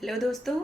Hello दोस्तों।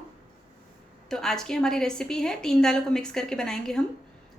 तो आज की हमारी रेसिपी है 3 दालों को मिक्स करके बनाएंगे हम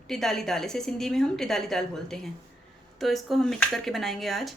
टिदाली दाल। इसे सिंधी में हम टिदाली दाल बोलते हैं। तो इसको हम मिक्स करके बनाएंगे आज।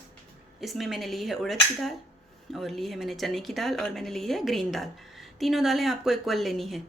इसमें मैंने ली है उड़द की दाल और ली है मैंने चने की दाल और मैंने ली है ग्रीन दाल। तीनों दालें आपको इक्वल लेनी है,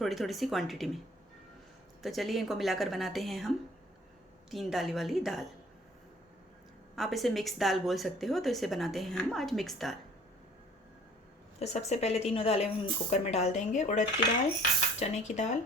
थोड़ी थोड़ी सी क्वांटिटी में। तो चलिए इनको मिलाकर बनाते हैं हम 3 दाली वाली दाल। आप इसे मिक्स दाल बोल सकते हो। तो इसे बनाते हैं हम आज मिक्स दाल। तो सबसे पहले तीनों दालें हम कुकर में डाल देंगे, उड़द की दाल, चने की दाल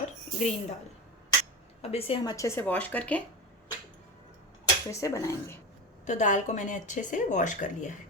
और ग्रीन दाल। अब इसे हम अच्छे से वॉश करके फिर से बनाएंगे। तो दाल को मैंने अच्छे से वॉश कर लिया है।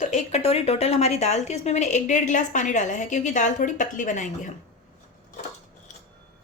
तो 1 कटोरी टोटल हमारी दाल थी, उसमें मैंने 1-1.5 गिलास पानी डाला है क्योंकि दाल थोड़ी पतली बनाएंगे हम।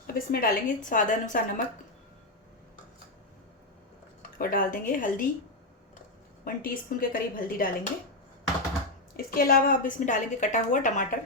अब इसमें डालेंगे स्वादानुसार नमक और डाल देंगे हल्दी। 1 टीस्पून के करीब हल्दी डालेंगे। इसके अलावा अब इसमें डालेंगे कटा हुआ टमाटर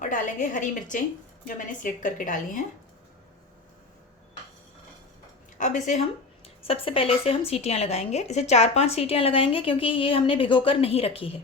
और डालेंगे हरी मिर्चें जो मैंने स्लिट करके डाली हैं। अब इसे हम सबसे पहले इसे हम सीटियां लगाएंगे। इसे 4-5 सीटियां लगाएंगे क्योंकि ये हमने भिगोकर नहीं रखी है।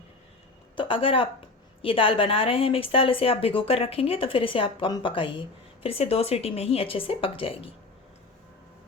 तो अगर आप ये दाल बना रहे हैं मिक्स दाल, इसे आप भिगोकर रखेंगे तो फिर इसे आप कम पकाइए, फिर से 2 सीटी में ही अच्छे से पक जाएगी।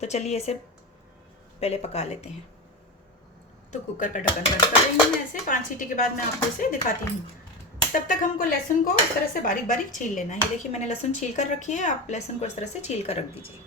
तो चलिए इसे पहले पका लेते हैं। तो कुकर का ढक्कन बंद कर रही हूँ मैं। ऐसे 5 सीटी के बाद मैं आपको इसे दिखाती हूँ। तब तक हमको लहसुन को इस तरह से बारीक बारीक छील लेना है। ये देखिए मैंने लहसुन छील कर रखी है, आप लहसुन को इस तरह से छील कर रख दीजिए।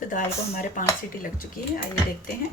तो दाल को हमारे 5 सीटी लग चुकी है। आइए देखते हैं।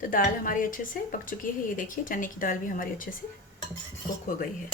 तो दाल हमारी अच्छे से पक चुकी है। ये देखिए चने की दाल भी हमारी अच्छे से कुक हो गई है।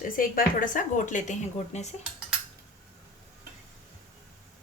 तो इसे एक बार थोड़ा सा घोट लेते हैं। घोटने से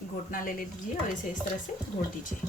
घोटना ले लीजिए और इसे इस तरह से घोट दीजिए।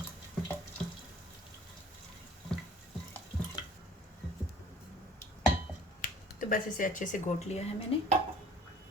तो बस इसे अच्छे से घोट लिया है मैंने।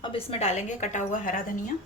अब इसमें डालेंगे कटा हुआ हरा धनिया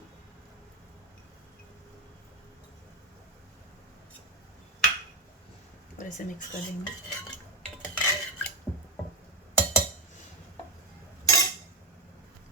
और इसे मिक्स कर लेंगे।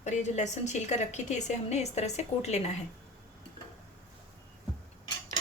और ये जो लहसुन छील कर रखी थी इसे हमने इस तरह से कूट लेना है।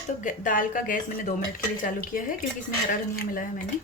तो दाल का गैस मैंने 2 मिनट के लिए चालू किया है क्योंकि इसमें हरा धनिया मिलाया मैंने।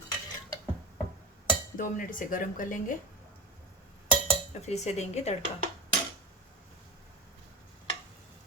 2 मिनट इसे गर्म कर लेंगे और फिर इसे देंगे तड़का।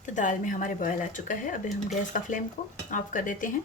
तो दाल में हमारे बॉयल आ चुका है। अब हम गैस का फ्लेम को ऑफ कर देते हैं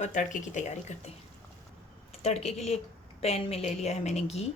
और तड़के की तैयारी करते हैं। तो तड़के के लिए पैन में ले लिया है मैंने घी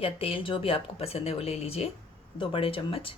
या तेल, जो भी आपको पसंद है वो ले लीजिए। 2 बड़े चम्मच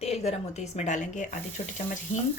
तेल गरम होते ही इसमें डालेंगे आधी छोटी चम्मच हींग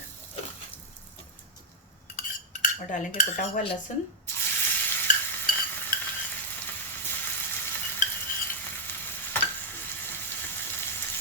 और डालेंगे कुटा हुआ लहसुन।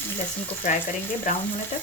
लहसुन को फ्राई करेंगे ब्राउन होने तक।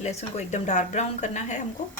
लहसुन को एकदम डार्क ब्राउन करना है हमको,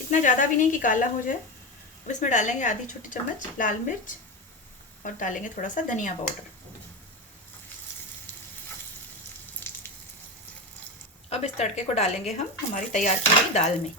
इतना ज़्यादा भी नहीं कि काला हो जाए। अब इसमें डालेंगे आधी छोटी चम्मच लाल मिर्च और डालेंगे थोड़ा सा धनिया पाउडर। अब इस तड़के को डालेंगे हम हमारी तैयार की हुई दाल में।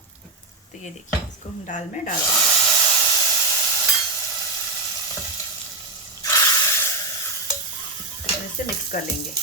तो ये देखिए इसको हम दाल में डाल देंगे। इसे मिक्स कर लेंगे।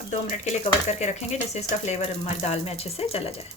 अब 2 मिनट के लिए कवर करके रखेंगे जिससे इसका फ्लेवर हमारी दाल में अच्छे से चला जाए।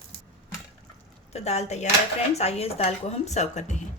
तो दाल तैयार है फ्रेंड्स। आइए इस दाल को हम सर्व करते हैं।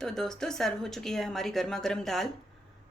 तो दोस्तों सर्व हो चुकी है हमारी गर्मा गर्म दाल,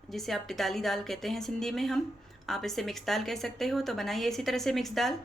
जिसे आप टिदाली दाल कहते हैं सिंधी में हम। आप इसे मिक्स दाल कह सकते हो। तो बनाइए इसी तरह से मिक्स दाल।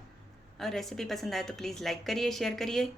और रेसिपी पसंद आए तो प्लीज़ लाइक करिए, शेयर करिए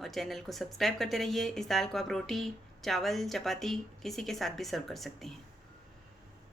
और चैनल को सब्सक्राइब करते रहिए। इस दाल को आप रोटी, चावल, चपाती किसी के साथ भी सर्व कर सकते हैं।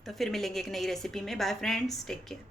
तो फिर मिलेंगे एक नई रेसिपी में। Bye friends, take care.